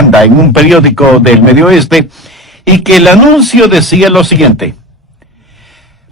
propaganda en un periódico del Medio Oeste y que el anuncio decía lo siguiente: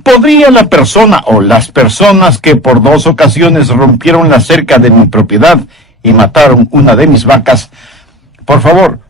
¿podría la persona o las personas que por 2 ocasiones rompieron la cerca de mi propiedad y mataron una de mis vacas, por favor,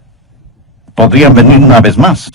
podrían venir una vez más?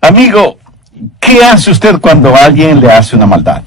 Amigo, ¿qué hace usted cuando alguien le hace una maldad?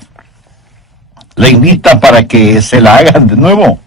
Le invita para que se la hagan de nuevo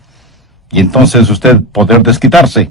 y entonces usted poder desquitarse.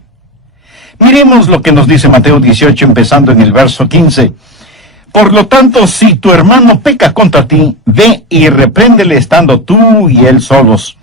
Miremos lo que nos dice Mateo 18, empezando en el verso 15. Por lo tanto, si tu hermano peca contra ti, ve y repréndele estando tú y él solos.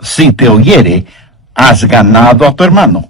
Si te oyere, has ganado a tu hermano.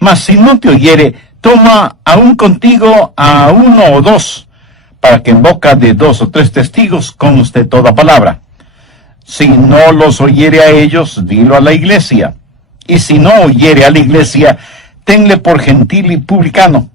Mas si no te oyere, toma aún contigo a 1 o 2, para que en boca de 2 o 3 testigos conste toda palabra. Si no los oyere a ellos, dilo a la iglesia. Y si no oyere a la iglesia, tenle por gentil y publicano.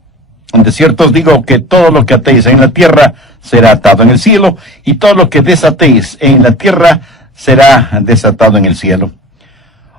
De cierto os digo que todo lo que atéis en la tierra será atado en el cielo, y todo lo que desatéis en la tierra será desatado en el cielo.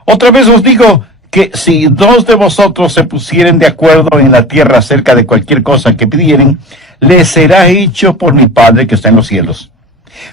Otra vez os digo que si 2 de vosotros se pusieren de acuerdo en la tierra acerca de cualquier cosa que pidieren, les será hecho por mi Padre que está en los cielos.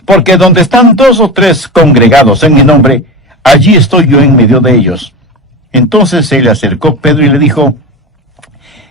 Porque donde están 2 o 3 congregados en mi nombre, allí estoy yo en medio de ellos. Entonces se le acercó Pedro y le dijo: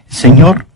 Señor,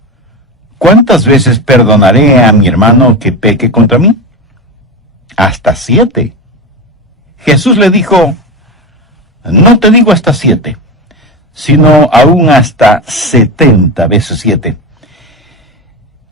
¿cuántas veces perdonaré a mi hermano que peque contra mí? Hasta 7. Jesús le dijo: no te digo hasta 7, sino aún hasta 70 veces 7.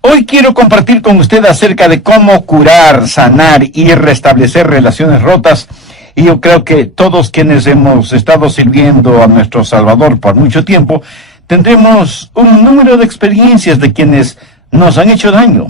Hoy quiero compartir con usted acerca de cómo curar, sanar y restablecer relaciones rotas. Y yo creo que todos quienes hemos estado sirviendo a nuestro Salvador por mucho tiempo, tendremos un número de experiencias de quienes nos han hecho daño.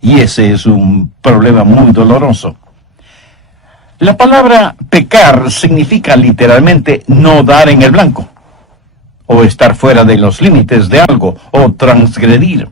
Y ese es un problema muy doloroso. La palabra pecar significa literalmente no dar en el blanco, o estar fuera de los límites de algo, o transgredir.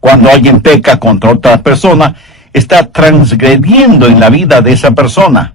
Cuando alguien peca contra otra persona, está transgrediendo en la vida de esa persona.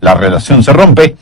La relación se rompe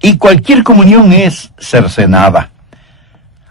y cualquier comunión es cercenada.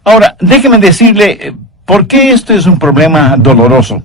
Ahora, déjeme decirle por qué esto es un problema doloroso.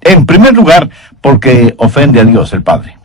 En primer lugar, porque ofende a Dios el Padre.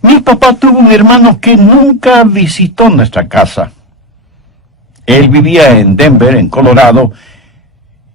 Mi papá tuvo un hermano que nunca visitó nuestra casa. Él vivía en Denver, en Colorado,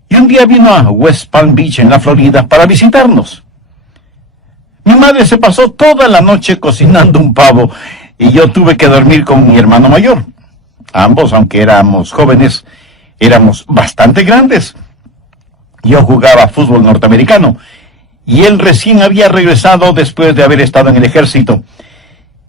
y un día vino a West Palm Beach, en la Florida, para visitarnos. Mi madre se pasó toda la noche cocinando un pavo, y yo tuve que dormir con mi hermano mayor. Ambos, aunque éramos jóvenes, éramos bastante grandes. Yo jugaba fútbol norteamericano, y él recién había regresado después de haber estado en el ejército.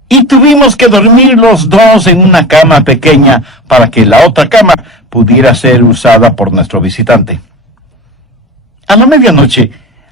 Y tuvimos que dormir los dos en una cama pequeña para que la otra cama pudiera ser usada por nuestro visitante. A la medianoche,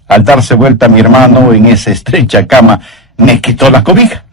al darse vuelta mi hermano en esa estrecha cama, me quitó la cobija.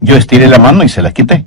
Yo estiré la mano y se la quité.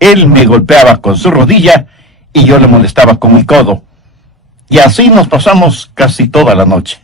Él me golpeaba con su rodilla y yo le molestaba con mi codo. Y así nos pasamos casi toda la noche.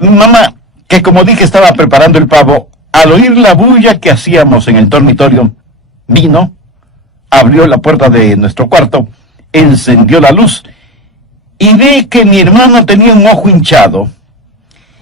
Mamá, que como dije estaba preparando el pavo, al oír la bulla que hacíamos en el dormitorio, vino, abrió la puerta de nuestro cuarto, encendió la luz y ve que mi hermano tenía un ojo hinchado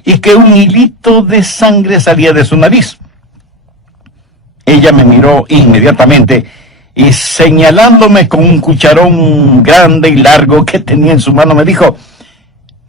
y que un hilito de sangre salía de su nariz. Ella me miró inmediatamente y señalándome con un cucharón grande y largo que tenía en su mano me dijo: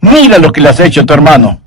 mira lo que le has hecho a tu hermano.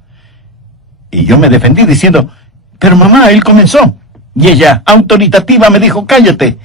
Y yo me defendí diciendo: pero mamá, él comenzó. Y ella, autoritativa, me dijo: cállate.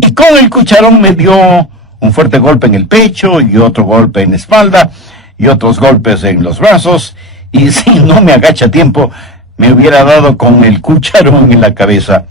Y con el cucharón me dio un fuerte golpe en el pecho, y otro golpe en la espalda, y otros golpes en los brazos, y si no me agacha a tiempo, me hubiera dado con el cucharón en la cabeza.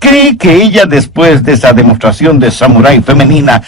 ¿Cree que ella, después de esa demostración de samurái femenina,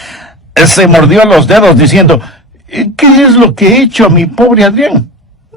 se mordió los dedos diciendo: ¿qué es lo que he hecho a mi pobre Adrián?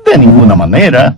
De ninguna manera.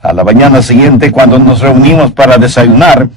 A la mañana siguiente, cuando nos reunimos para desayunar,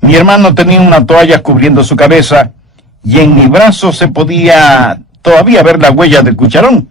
mi hermano tenía una toalla cubriendo su cabeza y en mi brazo se podía todavía ver la huella del cucharón.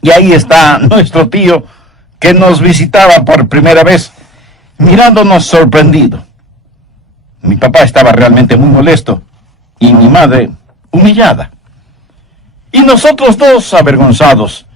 Y ahí está nuestro tío que nos visitaba por primera vez mirándonos sorprendido. Mi papá estaba realmente muy molesto y mi madre humillada. Y nosotros dos avergonzados.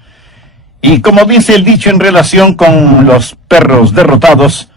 Y como dice el dicho en relación con los perros derrotados,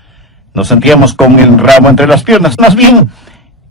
nos sentíamos con el rabo entre las piernas, más bien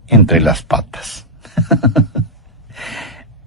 entre las patas.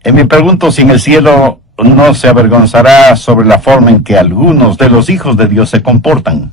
Y me pregunto si en el cielo no se avergonzará sobre la forma en que algunos de los hijos de Dios se comportan.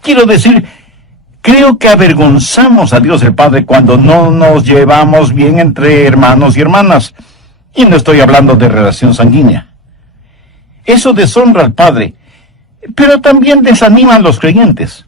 Quiero decir, creo que avergonzamos a Dios el Padre cuando no nos llevamos bien entre hermanos y hermanas. Y no estoy hablando de relación sanguínea. Eso deshonra al Padre, pero también desanima a los creyentes.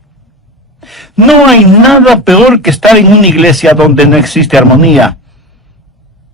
No hay nada peor que estar en una iglesia donde no existe armonía.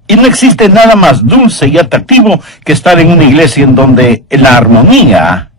Y no existe nada más dulce y atractivo que estar en una iglesia en donde la armonía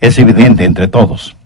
es evidente entre todos.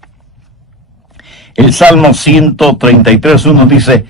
El Salmo 133:1 dice: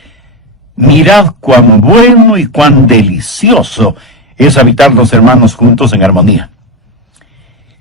mirad cuán bueno y cuán delicioso es habitar los hermanos juntos en armonía.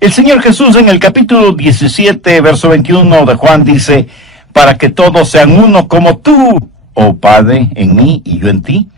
El Señor Jesús en el capítulo 17, verso 21 de Juan dice: para que todos sean uno como tú, oh Padre, en mí y yo en ti,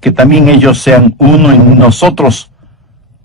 que también ellos sean uno en nosotros,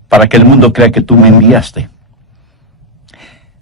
para que el mundo crea que tú me enviaste.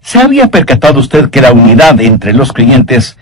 ¿Se había percatado usted que la unidad entre los creyentes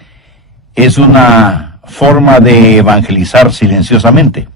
es una forma de evangelizar silenciosamente?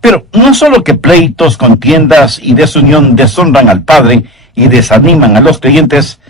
Pero no solo que pleitos, contiendas y desunión deshonran al Padre y desaniman a los creyentes,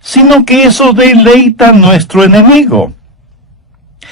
sino que eso deleita a nuestro enemigo.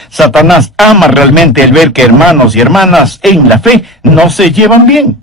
Satanás ama realmente el ver que hermanos y hermanas en la fe no se llevan bien.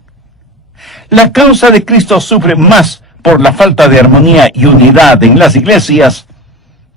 La causa de Cristo sufre más por la falta de armonía y unidad en las iglesias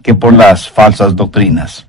que por las falsas doctrinas.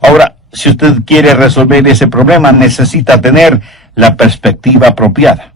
Ahora, si usted quiere resolver ese problema, necesita tener la perspectiva apropiada.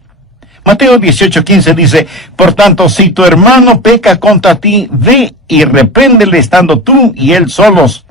Mateo 18:15 dice: por tanto, si tu hermano peca contra ti, ve y repréndele estando tú y él solos.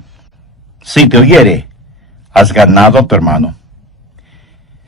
Si te oyere, has ganado a tu hermano.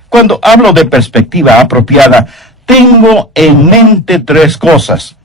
Cuando hablo de perspectiva apropiada, tengo en mente tres cosas.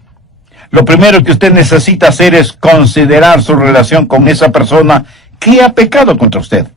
Lo primero que usted necesita hacer es considerar su relación con esa persona que ha pecado contra usted.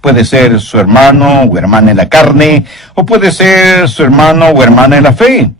Puede ser su hermano o hermana en la carne, o puede ser su hermano o hermana en la fe,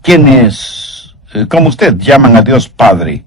quienes, como usted, llaman a Dios Padre.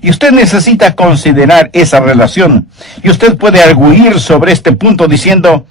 Y usted necesita considerar esa relación. Y usted puede arguir sobre este punto diciendo: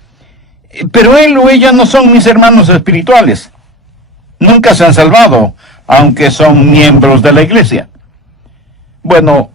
pero él o ella no son mis hermanos espirituales. Nunca se han salvado, aunque son miembros de la iglesia. Bueno,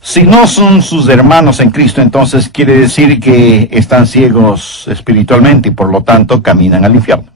si no son sus hermanos en Cristo, entonces quiere decir que están ciegos espiritualmente y por lo tanto caminan al infierno.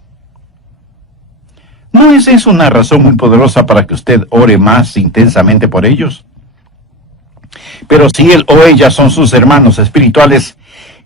¿No es eso una razón muy poderosa para que usted ore más intensamente por ellos? Pero si él o ella son sus hermanos espirituales,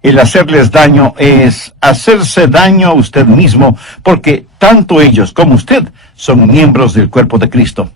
el hacerles daño es hacerse daño a usted mismo, porque tanto ellos como usted son miembros del cuerpo de Cristo.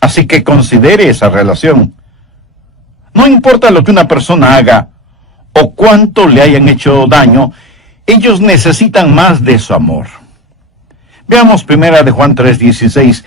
Así que considere esa relación. No importa lo que una persona haga o cuánto le hayan hecho daño, ellos necesitan más de su amor. Veamos primera de Juan 3:16.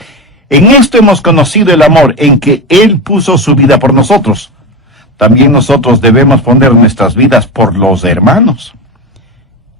En esto hemos conocido el amor, en que Él puso su vida por nosotros. También nosotros debemos poner nuestras vidas por los hermanos.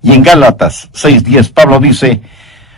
Y en Gálatas 6:10 Pablo dice: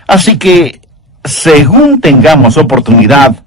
así que, según tengamos oportunidad,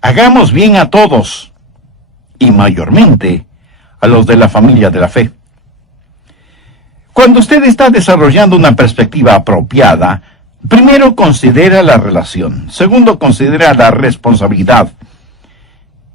hagamos bien a todos, y mayormente a los de la familia de la fe. Cuando usted está desarrollando una perspectiva apropiada, primero considera la relación, segundo considera la responsabilidad,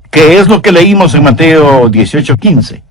que es lo que leímos en Mateo 18:15.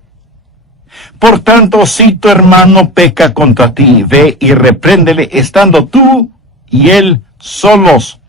Por tanto, si tu hermano peca contra ti, ve y repréndele estando tú y él solos.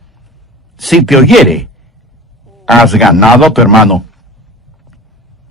Si te oyere, has ganado a tu hermano.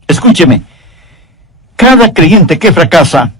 Escúcheme, cada creyente que fracasa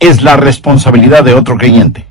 es la responsabilidad de otro creyente.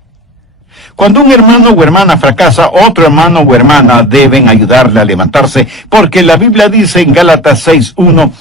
Cuando un hermano o hermana fracasa, otro hermano o hermana deben ayudarle a levantarse, porque la Biblia dice en Gálatas 6:1,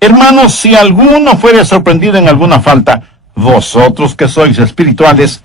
hermanos, si alguno fuere sorprendido en alguna falta, vosotros que sois espirituales,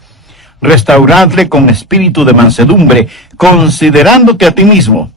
restauradle con espíritu de mansedumbre, considerándote a ti mismo,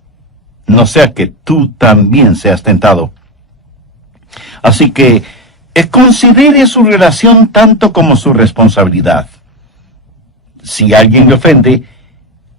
no sea que tú también seas tentado. Así que considere su relación tanto como su responsabilidad. Si alguien le ofende,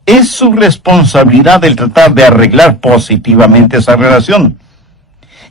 es su responsabilidad el tratar de arreglar positivamente esa relación.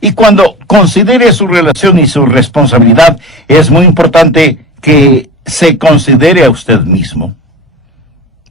Y cuando considere su relación y su responsabilidad, es muy importante que se considere a usted mismo.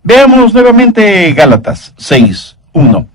Veamos nuevamente Gálatas 6:1.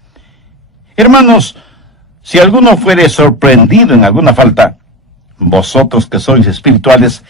Hermanos, si alguno fuere sorprendido en alguna falta, vosotros que sois espirituales,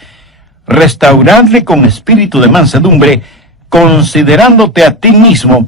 restauradle con espíritu de mansedumbre, considerándote a ti mismo,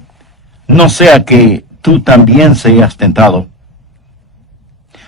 no sea que tú también seas tentado.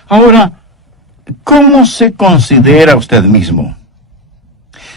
Ahora, ¿cómo se considera usted mismo?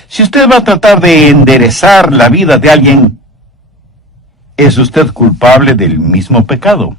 Si usted va a tratar de enderezar la vida de alguien, ¿es usted culpable del mismo pecado?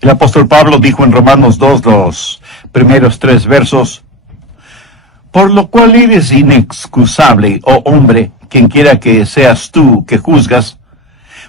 El apóstol Pablo dijo en Romanos 2, los primeros 3 versos, por lo cual eres inexcusable, oh hombre, quien quiera que seas tú que juzgas,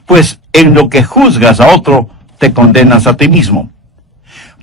pues en lo que juzgas a otro, te condenas a ti mismo.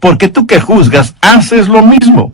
Porque tú que juzgas, haces lo mismo.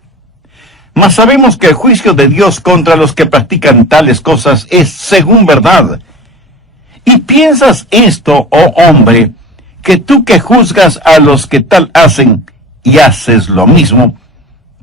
Mas sabemos que el juicio de Dios contra los que practican tales cosas es según verdad. Y piensas esto, oh hombre, que tú que juzgas a los que tal hacen y haces lo mismo,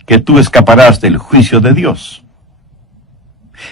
que tú escaparás del juicio de Dios.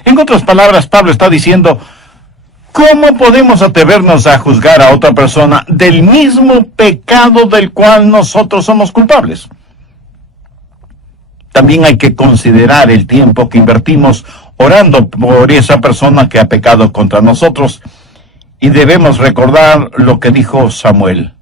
En otras palabras, Pablo está diciendo, ¿cómo podemos atrevernos a juzgar a otra persona del mismo pecado del cual nosotros somos culpables? También hay que considerar el tiempo que invertimos orando por esa persona que ha pecado contra nosotros, y debemos recordar lo que dijo Samuel.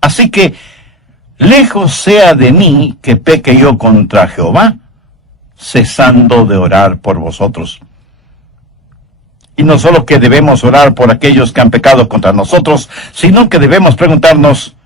Así que, lejos sea de mí que peque yo contra Jehová, cesando de orar por vosotros. Y no solo que debemos orar por aquellos que han pecado contra nosotros, sino que debemos preguntarnos,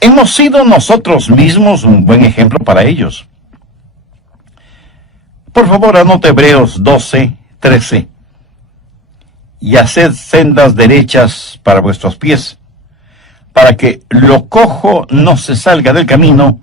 ¿hemos sido nosotros mismos un buen ejemplo para ellos? Por favor, anote Hebreos 12:13. Y haced sendas derechas para vuestros pies, para que lo cojo no se salga del camino,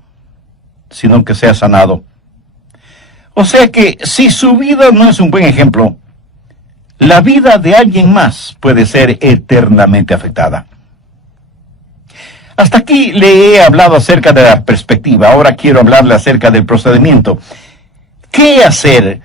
sino que sea sanado. O sea que si su vida no es un buen ejemplo, la vida de alguien más puede ser eternamente afectada. Hasta aquí le he hablado acerca de la perspectiva. Ahora quiero hablarle acerca del procedimiento. ¿Qué hacer?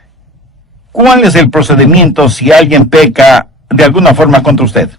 ¿Cuál es el procedimiento si alguien peca de alguna forma contra usted?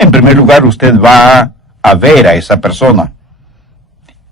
En primer lugar, usted va a ver a esa persona.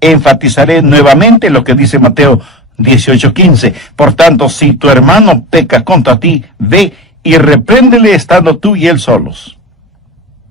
Enfatizaré nuevamente lo que dice Mateo 18:15. Por tanto, si tu hermano peca contra ti, ve y repréndele estando tú y él solos.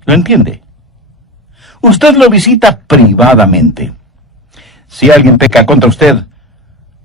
¿Lo entiende? Usted lo visita privadamente. Si alguien peca contra usted,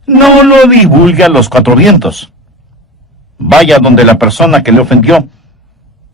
no lo divulgue a los 4 vientos. Vaya donde la persona que le ofendió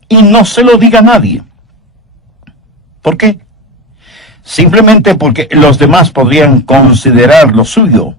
y no se lo diga a nadie. ¿Por qué? Simplemente porque los demás podrían considerar lo suyo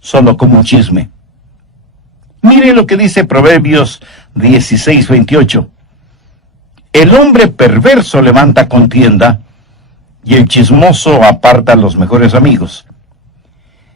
solo como un chisme. Mire lo que dice Proverbios 16:28. El hombre perverso levanta contienda, y el chismoso aparta a los mejores amigos.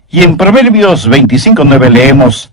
Y en Proverbios 25:9 leemos,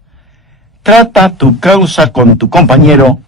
trata tu causa con tu compañero,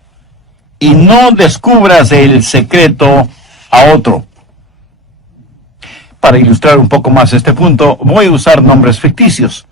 y no descubras el secreto a otro. Para ilustrar un poco más este punto, voy a usar nombres ficticios.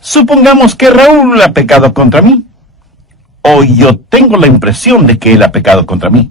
Supongamos que Raúl ha pecado contra mí, o yo tengo la impresión de que él ha pecado contra mí.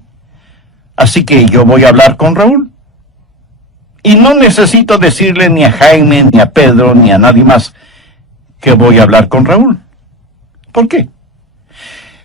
Así que yo voy a hablar con Raúl. Y no necesito decirle ni a Jaime, ni a Pedro, ni a nadie más que voy a hablar con Raúl. ¿Por qué?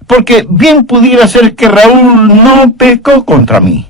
Porque bien pudiera ser que Raúl no pecó contra mí.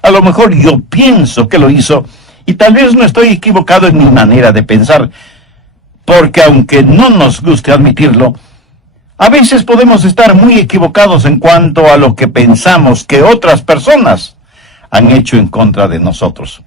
A lo mejor yo pienso que lo hizo, y tal vez no estoy equivocado en mi manera de pensar, porque aunque no nos guste admitirlo, a veces podemos estar muy equivocados en cuanto a lo que pensamos que otras personas han hecho en contra de nosotros.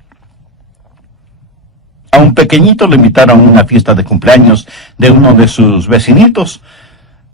A un pequeñito le invitaron a una fiesta de cumpleaños de uno de sus vecinitos.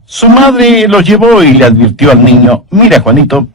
Su madre lo llevó y le advirtió al niño, mira Juanito,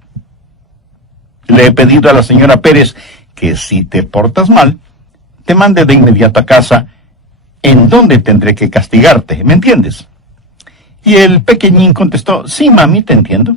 Le he pedido a la señora Pérez que si te portas mal, te mande de inmediato a casa, en donde tendré que castigarte, ¿me entiendes? Y el pequeñín contestó, sí, mami, te entiendo.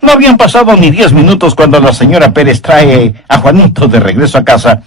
No habían pasado ni 10 minutos cuando la señora Pérez trae a Juanito de regreso a casa,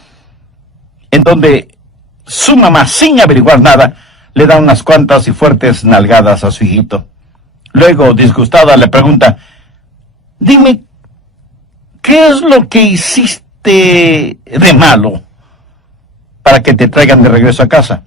en donde su mamá, sin averiguar nada, le da unas cuantas y fuertes nalgadas a su hijito. Luego, disgustada, le pregunta, dime, ¿qué es lo que hiciste de malo para que te traigan de regreso a casa?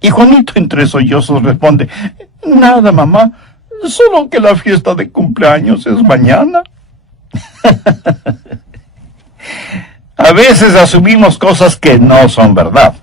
Y Juanito, entre sollozos, responde, nada, mamá, solo que la fiesta de cumpleaños es mañana. A veces asumimos cosas que no son verdad.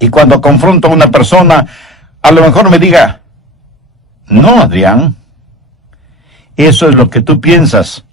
Y cuando confronto a una persona, a lo mejor me diga, no, Adrián, eso es lo que tú piensas.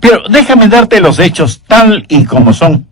Pero déjame darte los hechos tal y como son.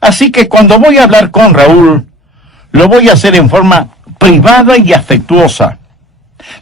Así que cuando voy a hablar con Raúl, lo voy a hacer en forma privada y afectuosa.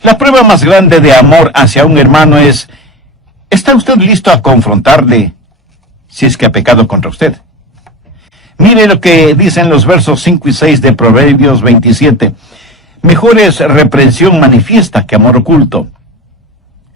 La prueba más grande de amor hacia un hermano es, ¿está usted listo a confrontarle si es que ha pecado contra usted? Mire lo que dicen los versos 5 y 6 de Proverbios 27. Mejor es reprensión manifiesta que amor oculto.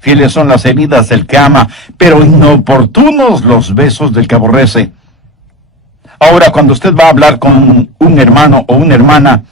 Fieles son las heridas del que ama, pero inoportunos los besos del que aborrece. Ahora, cuando usted va a hablar con un hermano o una hermana,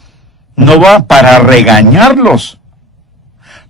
no va para regañarlos.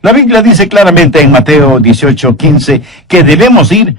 La Biblia dice claramente en Mateo 18:15 que debemos ir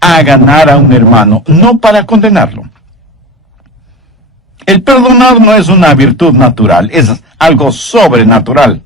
a ganar a un hermano, no para condenarlo. El perdonar no es una virtud natural, es algo sobrenatural.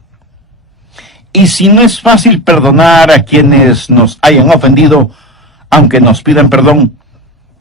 Y si no es fácil perdonar a quienes nos hayan ofendido, aunque nos pidan perdón,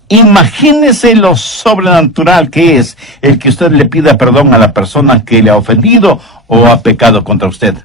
imagínese lo sobrenatural que es el que usted le pida perdón a la persona que le ha ofendido o ha pecado contra usted.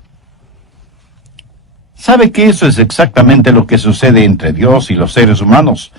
¿Sabe que eso es exactamente lo que sucede entre Dios y los seres humanos?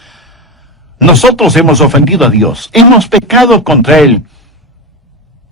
Nosotros hemos ofendido a Dios, hemos pecado contra Él.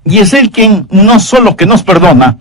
Y es Él quien no solo que nos perdona,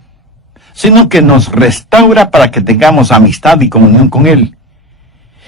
sino que nos restaura para que tengamos amistad y comunión con Él.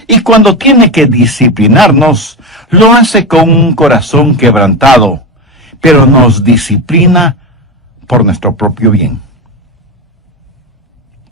Y cuando tiene que disciplinarnos, lo hace con un corazón quebrantado, pero nos disciplina por nuestro propio bien.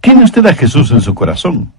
¿Tiene usted a Jesús en su corazón?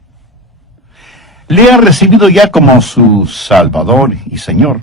¿Le ha recibido ya como su Salvador y Señor?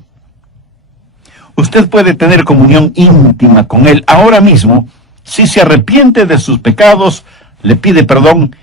Usted puede tener comunión íntima con Él ahora mismo si se arrepiente de sus pecados, le pide perdón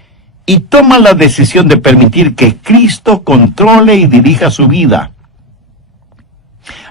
y toma la decisión de permitir que Cristo controle y dirija su vida.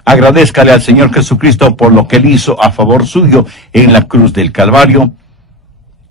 Agradézcale al Señor Jesucristo por lo que Él hizo a favor suyo en la cruz del Calvario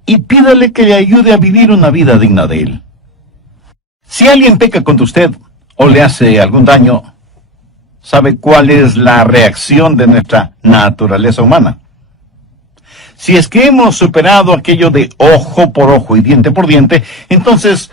y pídale que le ayude a vivir una vida digna de Él. Si alguien peca contra usted o le hace algún daño, ¿sabe cuál es la reacción de nuestra naturaleza humana? Si es que hemos superado aquello de ojo por ojo y diente por diente, entonces,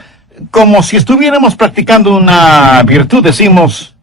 como si estuviéramos practicando una virtud, decimos,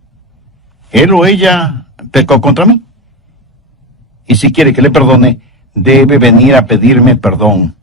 él o ella pecó contra mí. Y si quiere que le perdone, debe venir a pedirme perdón.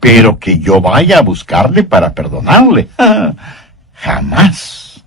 Pero que yo vaya a buscarle para perdonarle, jamás.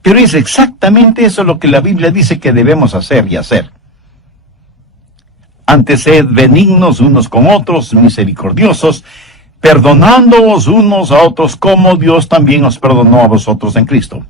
Pero es exactamente eso lo que la Biblia dice que debemos hacer y hacer. Antes sed benignos unos con otros, misericordiosos, perdonándoos unos a otros como Dios también os perdonó a vosotros en Cristo.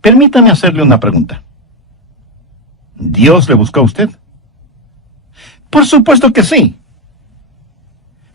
Permítame hacerle una pregunta. ¿Dios le buscó a usted? Por supuesto que sí.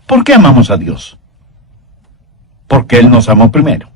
¿Por qué amamos a Dios? Porque Él nos amó primero.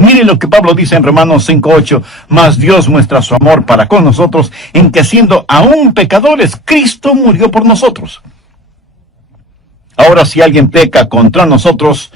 Mire lo que Pablo dice en Romanos 5:8, mas Dios muestra su amor para con nosotros en que siendo aún pecadores, Cristo murió por nosotros. Ahora si alguien peca contra nosotros,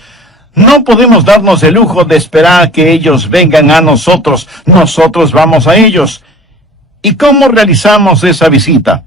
no podemos darnos el lujo de esperar que ellos vengan a nosotros, nosotros vamos a ellos. ¿Y cómo realizamos esa visita?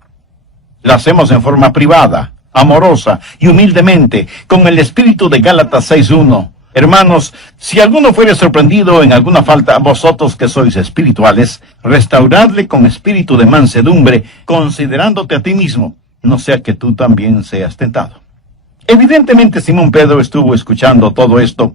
La hacemos en forma privada, amorosa y humildemente, con el espíritu de Gálatas 6:1. Hermanos, si alguno fuere sorprendido en alguna falta, vosotros que sois espirituales, restauradle con espíritu de mansedumbre, considerándote a ti mismo, no sea que tú también seas tentado. Evidentemente Simón Pedro estuvo escuchando todo esto,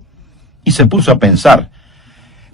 Y se puso a pensar,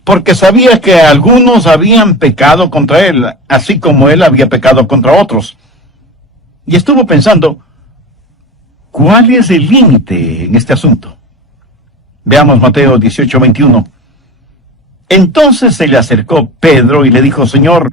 porque sabía que algunos habían pecado contra él, así como él había pecado contra otros. Y estuvo pensando, ¿cuál es el límite en este asunto? Veamos Mateo 18:21. Entonces se le acercó Pedro y le dijo, Señor,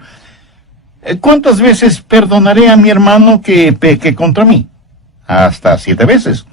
¿cuántas veces perdonaré a mi hermano que peque contra mí? Hasta 7 veces.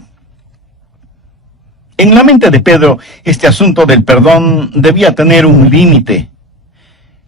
En la mente de Pedro, este asunto del perdón debía tener un límite,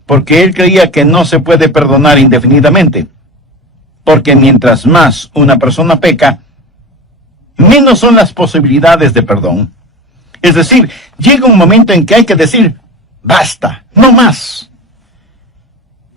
porque él creía que no se puede perdonar indefinidamente, porque mientras más una persona peca, menos son las posibilidades de perdón. Es decir, llega un momento en que hay que decir, basta, no más.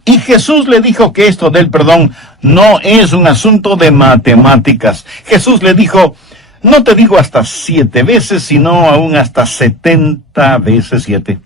Y Jesús le dijo que esto del perdón no es un asunto de matemáticas. Jesús le dijo, no te digo hasta 7 veces, sino aún hasta 70 veces 7.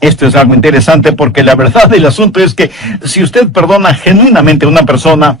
Esto es algo interesante porque la verdad del asunto es que si usted perdona genuinamente a una persona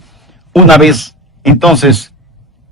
una vez, entonces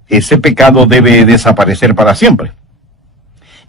ese pecado debe desaparecer para siempre.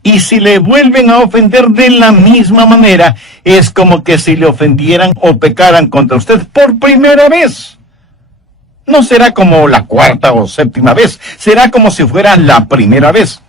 Y si le vuelven a ofender de la misma manera, es como que si le ofendieran o pecaran contra usted por primera vez. No será como la 4ª o 7ª vez, será como si fuera la primera vez.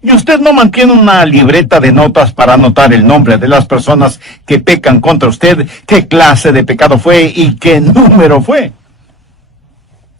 Y usted no mantiene una libreta de notas para anotar el nombre de las personas que pecan contra usted, qué clase de pecado fue y qué número fue.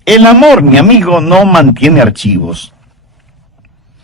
El amor, mi amigo, no mantiene archivos.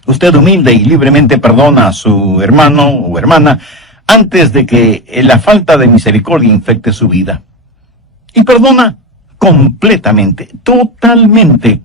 Usted humilde y libremente perdona a su hermano o hermana antes de que la falta de misericordia infecte su vida. Y perdona completamente, totalmente.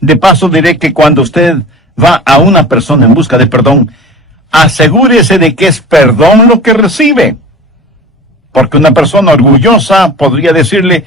De paso diré que cuando usted va a una persona en busca de perdón, asegúrese de que es perdón lo que recibe. Porque una persona orgullosa podría decirle,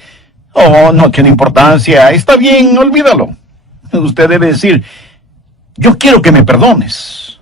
oh, no tiene importancia, está bien, olvídalo. Usted debe decir, yo quiero que me perdones.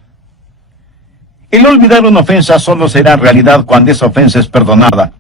El olvidar una ofensa solo será realidad cuando esa ofensa es perdonada.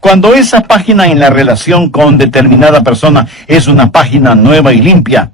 Cuando esa página en la relación con determinada persona es una página nueva y limpia,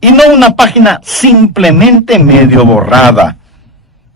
y no una página simplemente medio borrada.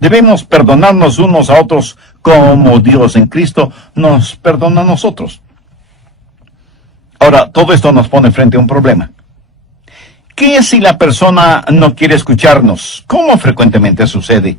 Debemos perdonarnos unos a otros como Dios en Cristo nos perdona a nosotros. Ahora, todo esto nos pone frente a un problema. ¿Qué si la persona no quiere escucharnos? ¿Cómo frecuentemente sucede?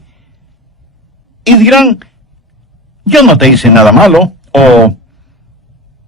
Y dirán, yo no te hice nada malo, o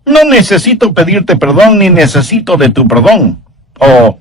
no necesito pedirte perdón ni necesito de tu perdón, o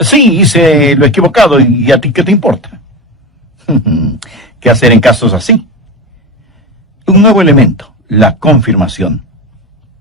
sí, hice lo equivocado y a ti qué te importa. ¿Qué hacer en casos así? Un nuevo elemento, la confirmación.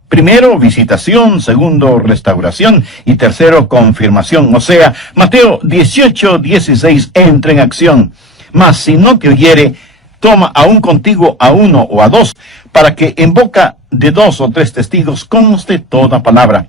Primero, visitación, segundo, restauración y tercero, confirmación. O sea, Mateo 18:16 entra en acción. Mas si no te oyere, toma aún contigo a 1 o a 2, para que en boca de 2 o 3 testigos conste toda palabra.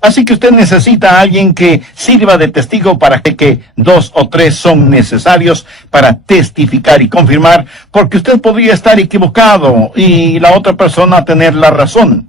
Así que usted necesita a alguien que sirva de testigo para que 2 o 3 son necesarios para testificar y confirmar, porque usted podría estar equivocado y la otra persona tener la razón.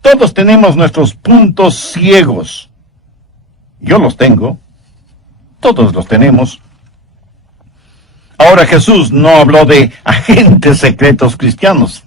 Todos tenemos nuestros puntos ciegos. Yo los tengo. Todos los tenemos. Ahora Jesús no habló de agentes secretos cristianos.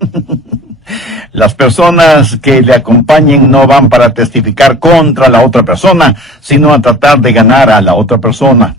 Las personas que le acompañen no van para testificar contra la otra persona, sino a tratar de ganar a la otra persona.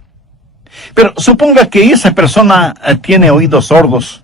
Pero suponga que esa persona tiene oídos sordos,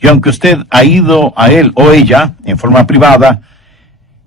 y aunque usted ha ido a él o ella en forma privada,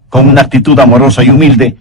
con una actitud amorosa y humilde,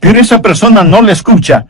pero esa persona no le escucha,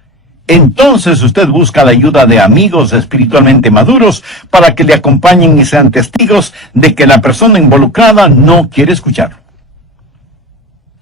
entonces usted busca la ayuda de amigos espiritualmente maduros para que le acompañen y sean testigos de que la persona involucrada no quiere escuchar.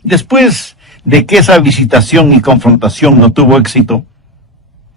Después de que esa visitación y confrontación no tuvo éxito,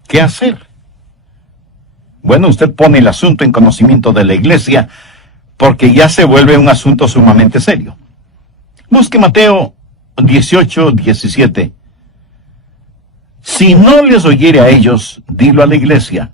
¿qué hacer? Bueno, usted pone el asunto en conocimiento de la iglesia porque ya se vuelve un asunto sumamente serio. Busque Mateo 18:17. Si no les oyere a ellos, dilo a la iglesia.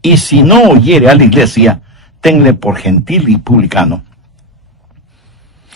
Y si no oyere a la iglesia, tenle por gentil y publicano.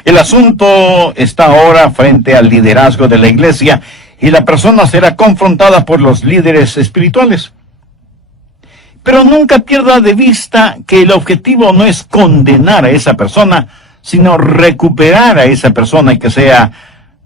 El asunto está ahora frente al liderazgo de la iglesia y la persona será confrontada por los líderes espirituales. Pero nunca pierda de vista que el objetivo no es condenar a esa persona, sino recuperar a esa persona y que sea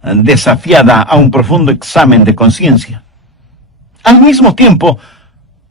desafiada a un profundo examen de conciencia. Al mismo tiempo,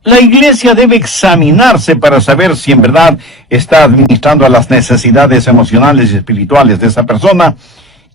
la iglesia debe examinarse para saber si en verdad está administrando a las necesidades emocionales y espirituales de esa persona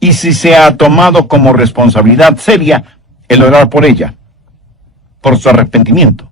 y si se ha tomado como responsabilidad seria el orar por ella, por su arrepentimiento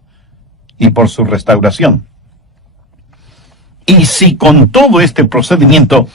y por su restauración. Y si con todo este procedimiento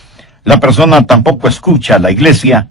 la persona tampoco escucha a la iglesia,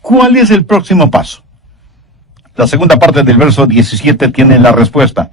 ¿cuál es el próximo paso? La segunda parte del verso 17 tiene la respuesta.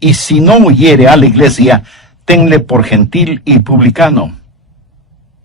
Y si no oyere a la iglesia, tenle por gentil y publicano.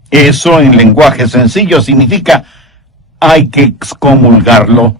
Eso en lenguaje sencillo significa hay que excomulgarlo.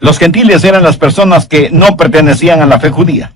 Los gentiles eran las personas que no pertenecían a la fe judía.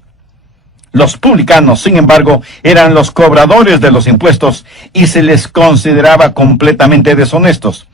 Los publicanos, sin embargo, eran los cobradores de los impuestos y se les consideraba completamente deshonestos.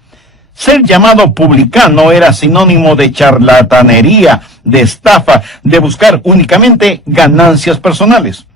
Ser llamado publicano era sinónimo de charlatanería, de estafa, de buscar únicamente ganancias personales.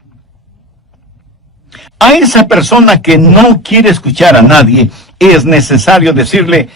A esa persona que no quiere escuchar a nadie, es necesario decirle: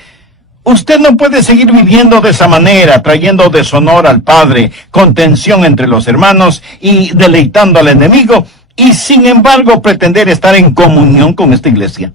usted no puede seguir viviendo de esa manera, trayendo deshonor al Padre, contención entre los hermanos y deleitando al enemigo, y sin embargo pretender estar en comunión con esta iglesia.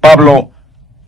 Pablo,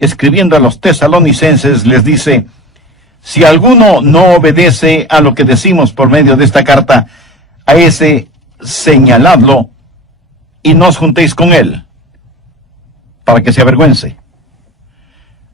escribiendo a los tesalonicenses, les dice: si alguno no obedece a lo que decimos por medio de esta carta, a ese señaladlo y no os juntéis con él, para que se avergüence.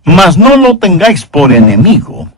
Mas no lo tengáis por enemigo,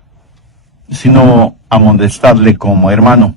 sino amonestadle como hermano.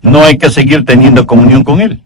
No hay que seguir teniendo comunión con él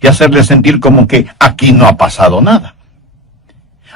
y hacerle sentir como que aquí no ha pasado nada.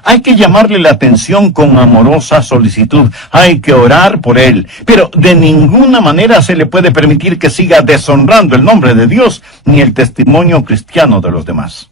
Hay que llamarle la atención con amorosa solicitud. Hay que orar por él. Pero de ninguna manera se le puede permitir que siga deshonrando el nombre de Dios ni el testimonio cristiano de los demás.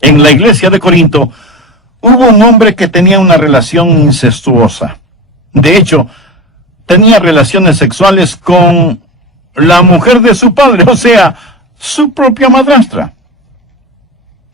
En la iglesia de Corinto hubo un hombre que tenía una relación incestuosa. De hecho, tenía relaciones sexuales con la mujer de su padre, o sea, su propia madrastra.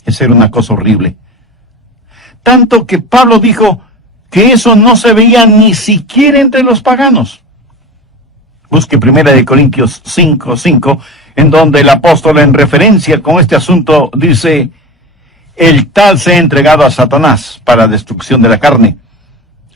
Esa era una cosa horrible. Tanto que Pablo dijo que eso no se veía ni siquiera entre los paganos. Busque 1 Corintios 5:5, en donde el apóstol, en referencia con este asunto, dice: el tal se ha entregado a Satanás para destrucción de la carne,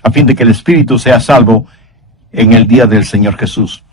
a fin de que el espíritu sea salvo en el día del Señor Jesús.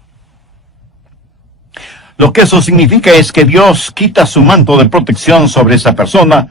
Lo que eso significa es que Dios quita su manto de protección sobre esa persona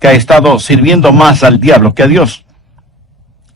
que ha estado sirviendo más al diablo que a Dios,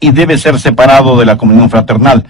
y debe ser separado de la comunión fraternal,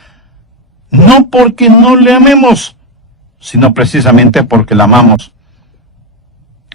no porque no le amemos, sino precisamente porque la amamos.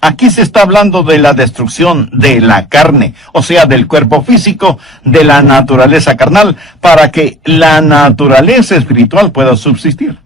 Aquí se está hablando de la destrucción de la carne, o sea, del cuerpo físico, de la naturaleza carnal, para que la naturaleza espiritual pueda subsistir.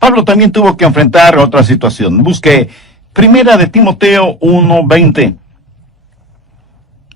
Pablo también tuvo que enfrentar otra situación. Busque 1 Timoteo 1:20,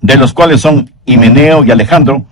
de los cuales son Himeneo y Alejandro,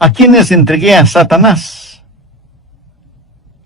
a quienes entregué a Satanás,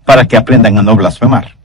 para que aprendan a no blasfemar.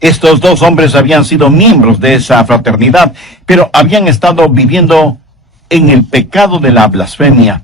Estos dos hombres habían sido miembros de esa fraternidad, pero habían estado viviendo en el pecado de la blasfemia.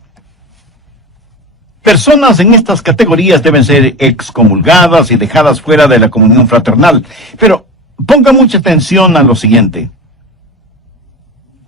Personas en estas categorías deben ser excomulgadas y dejadas fuera de la comunión fraternal. Pero ponga mucha atención a lo siguiente.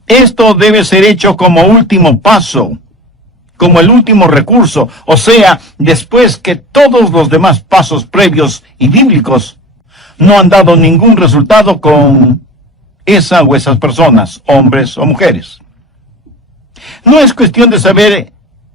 Esto debe ser hecho como último paso, como el último recurso, o sea, después que todos los demás pasos previos y bíblicos no han dado ningún resultado con esa o esas personas, hombres o mujeres. No es cuestión de saber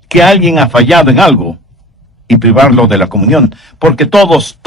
que alguien ha fallado en algo y privarlo de la comunión, porque todos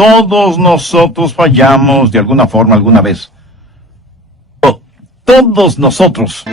nosotros fallamos de alguna forma alguna vez. Todos nosotros.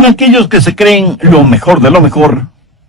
Aun aquellos que se creen lo mejor de lo mejor,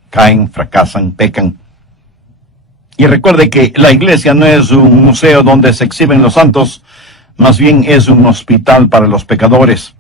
caen, fracasan, pecan. Y recuerde que la iglesia no es un museo donde se exhiben los santos, más bien es un hospital para los pecadores.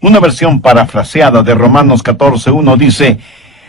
Una versión parafraseada de Romanos 14:1 dice: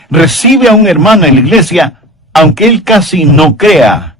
recibe a un hermano en la iglesia, aunque él casi no crea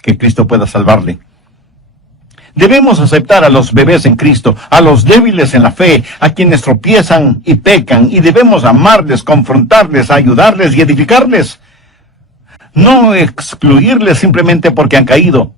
que Cristo pueda salvarle. Debemos aceptar a los bebés en Cristo, a los débiles en la fe, a quienes tropiezan y pecan, y debemos amarles, confrontarles, ayudarles y edificarles. No excluirles simplemente porque han caído,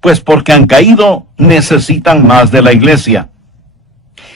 pues porque han caído necesitan más de la iglesia.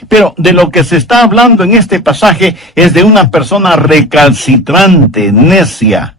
Pero de lo que se está hablando en este pasaje es de una persona recalcitrante, necia,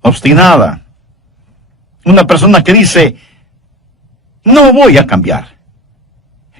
obstinada. Una persona que dice: no voy a cambiar.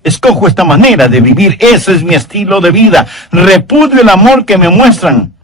Escojo esta manera de vivir, ese es mi estilo de vida. Repudio el amor que me muestran.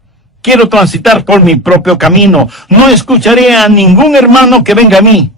Quiero transitar por mi propio camino. No escucharé a ningún hermano que venga a mí.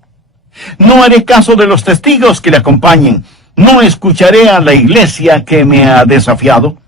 No haré caso de los testigos que le acompañen. No escucharé a la iglesia que me ha desafiado.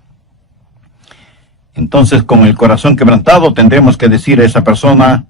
Entonces, con el corazón quebrantado, tendremos que decir a esa persona: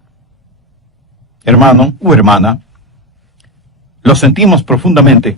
hermano o hermana, lo sentimos profundamente,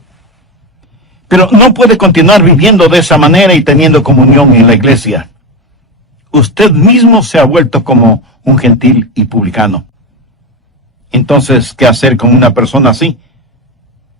pero no puede continuar viviendo de esa manera y teniendo comunión en la iglesia. Usted mismo se ha vuelto como un gentil y publicano. Entonces, ¿qué hacer con una persona así?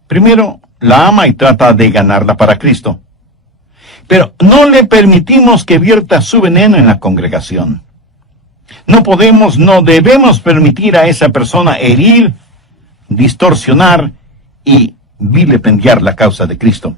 Primero, la ama y trata de ganarla para Cristo. Pero no le permitimos que vierta su veneno en la congregación. No podemos, no debemos permitir a esa persona herir, distorsionar y vilipendiar la causa de Cristo.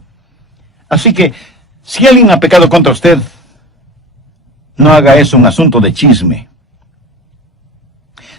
Así que, si alguien ha pecado contra usted, no haga eso un asunto de chisme.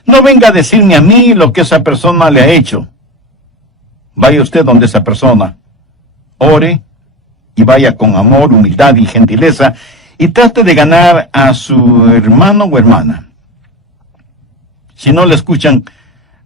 No venga a decirme a mí lo que esa persona le ha hecho. Vaya usted donde esa persona, ore y vaya con amor, humildad y gentileza y trate de ganar a su hermano o hermana. Si no le escuchan,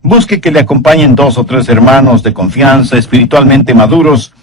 busque que le acompañen 2 o 3 hermanos de confianza, espiritualmente maduros,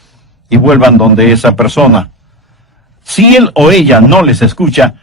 y vuelvan donde esa persona. Si él o ella no les escucha,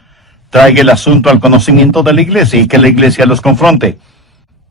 traiga el asunto al conocimiento de la iglesia y que la iglesia los confronte.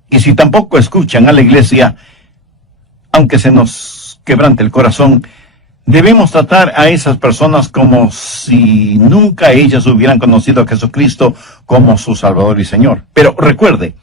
Y si tampoco escuchan a la iglesia, aunque se nos quebrante el corazón, debemos tratar a esas personas como si nunca ellas hubieran conocido a Jesucristo como su Salvador y Señor. Pero recuerde,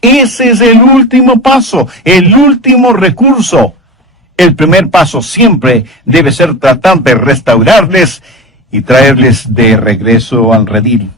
ese es el último paso, el último recurso. El primer paso siempre debe ser tratar de restaurarles y traerles de regreso al redil.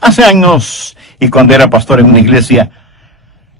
Hace años, y cuando era pastor en una iglesia,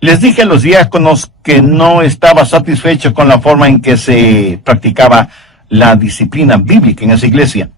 les dije a los diáconos que no estaba satisfecho con la forma en que se practicaba la disciplina bíblica en esa iglesia.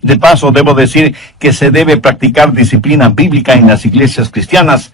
De paso, debo decir que se debe practicar disciplina bíblica en las iglesias cristianas,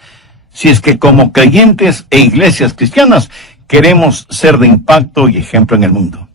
si es que como creyentes e iglesias cristianas queremos ser de impacto y ejemplo en el mundo.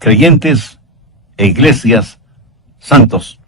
Creyentes e iglesias santos.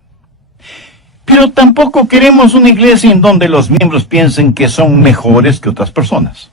Pero tampoco queremos una iglesia en donde los miembros piensen que son mejores que otras personas.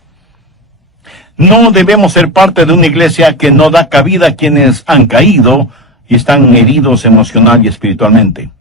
No debemos ser parte de una iglesia que no da cabida a quienes han caído y están heridos emocional y espiritualmente.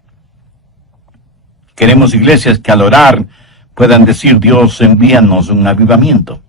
Queremos iglesias que al orar puedan decir: Dios, envíanos un avivamiento.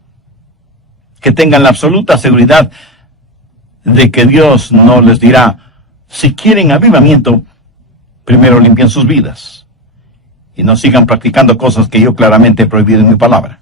Que tengan la absoluta seguridad de que Dios no les dirá: si quieren avivamiento, primero limpien sus vidas y no sigan practicando cosas que yo claramente he prohibido en mi palabra.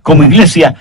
Como iglesia,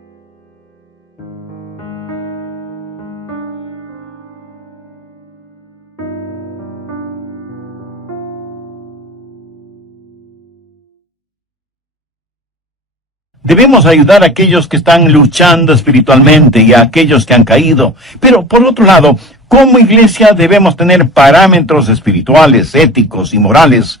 Debemos ayudar a aquellos que están luchando espiritualmente y a aquellos que han caído. Pero, por otro lado, como iglesia debemos tener parámetros espirituales, éticos y morales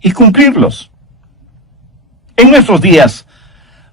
y cumplirlos. En nuestros días,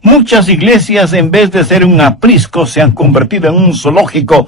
muchas iglesias, en vez de ser un aprisco, se han convertido en un zoológico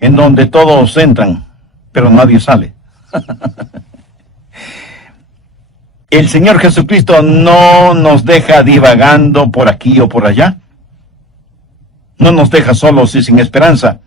en donde todos entran, pero nadie sale. El Señor Jesucristo no nos deja divagando por aquí o por allá. No nos deja solos y sin esperanza.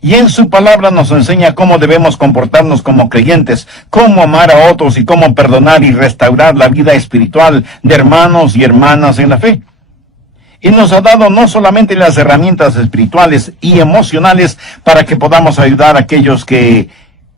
Y en su palabra nos enseña cómo debemos comportarnos como creyentes, cómo amar a otros y cómo perdonar y restaurar la vida espiritual de hermanos y hermanas en la fe. Y nos ha dado no solamente las herramientas espirituales y emocionales para que podamos ayudar a aquellos que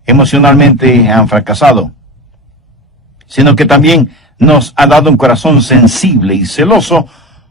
emocionalmente han fracasado, sino que también nos ha dado un corazón sensible y celoso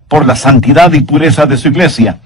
por la santidad y pureza de su iglesia,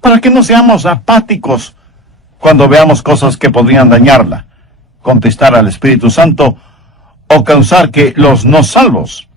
para que no seamos apáticos cuando veamos cosas que podrían dañarla, contestar al Espíritu Santo o causar que los no salvos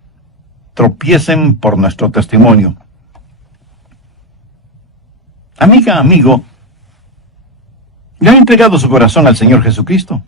tropiecen por nuestro testimonio. Amiga, amigo, ¿le ha entregado su corazón al Señor Jesucristo?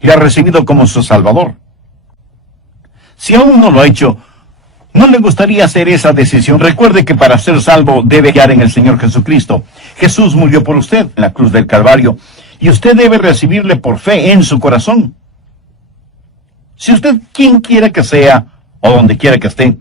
¿Le ha recibido como su Salvador? Si aún no lo ha hecho, ¿no le gustaría hacer esa decisión? Recuerde que para ser salvo debe guiar en el Señor Jesucristo. Jesús murió por usted en la cruz del Calvario, y usted debe recibirle por fe en su corazón. Si usted, quien quiera que sea, o donde quiera que esté,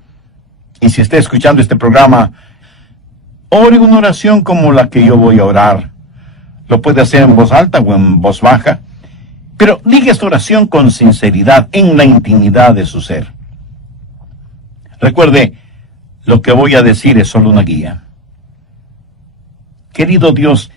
y si esté escuchando este programa, ore una oración como la que yo voy a orar. Lo puede hacer en voz alta o en voz baja, pero diga esta oración con sinceridad, en la intimidad de su ser. Recuerde, lo que voy a decir es solo una guía. Querido Dios,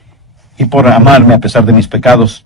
y por amarme a pesar de mis pecados,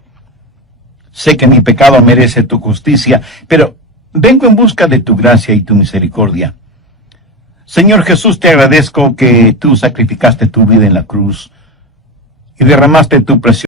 sé que mi pecado merece tu justicia, pero vengo en busca de tu gracia y tu misericordia. Señor Jesús, te agradezco que tú sacrificaste tu vida en la cruz y derramaste tu preciosa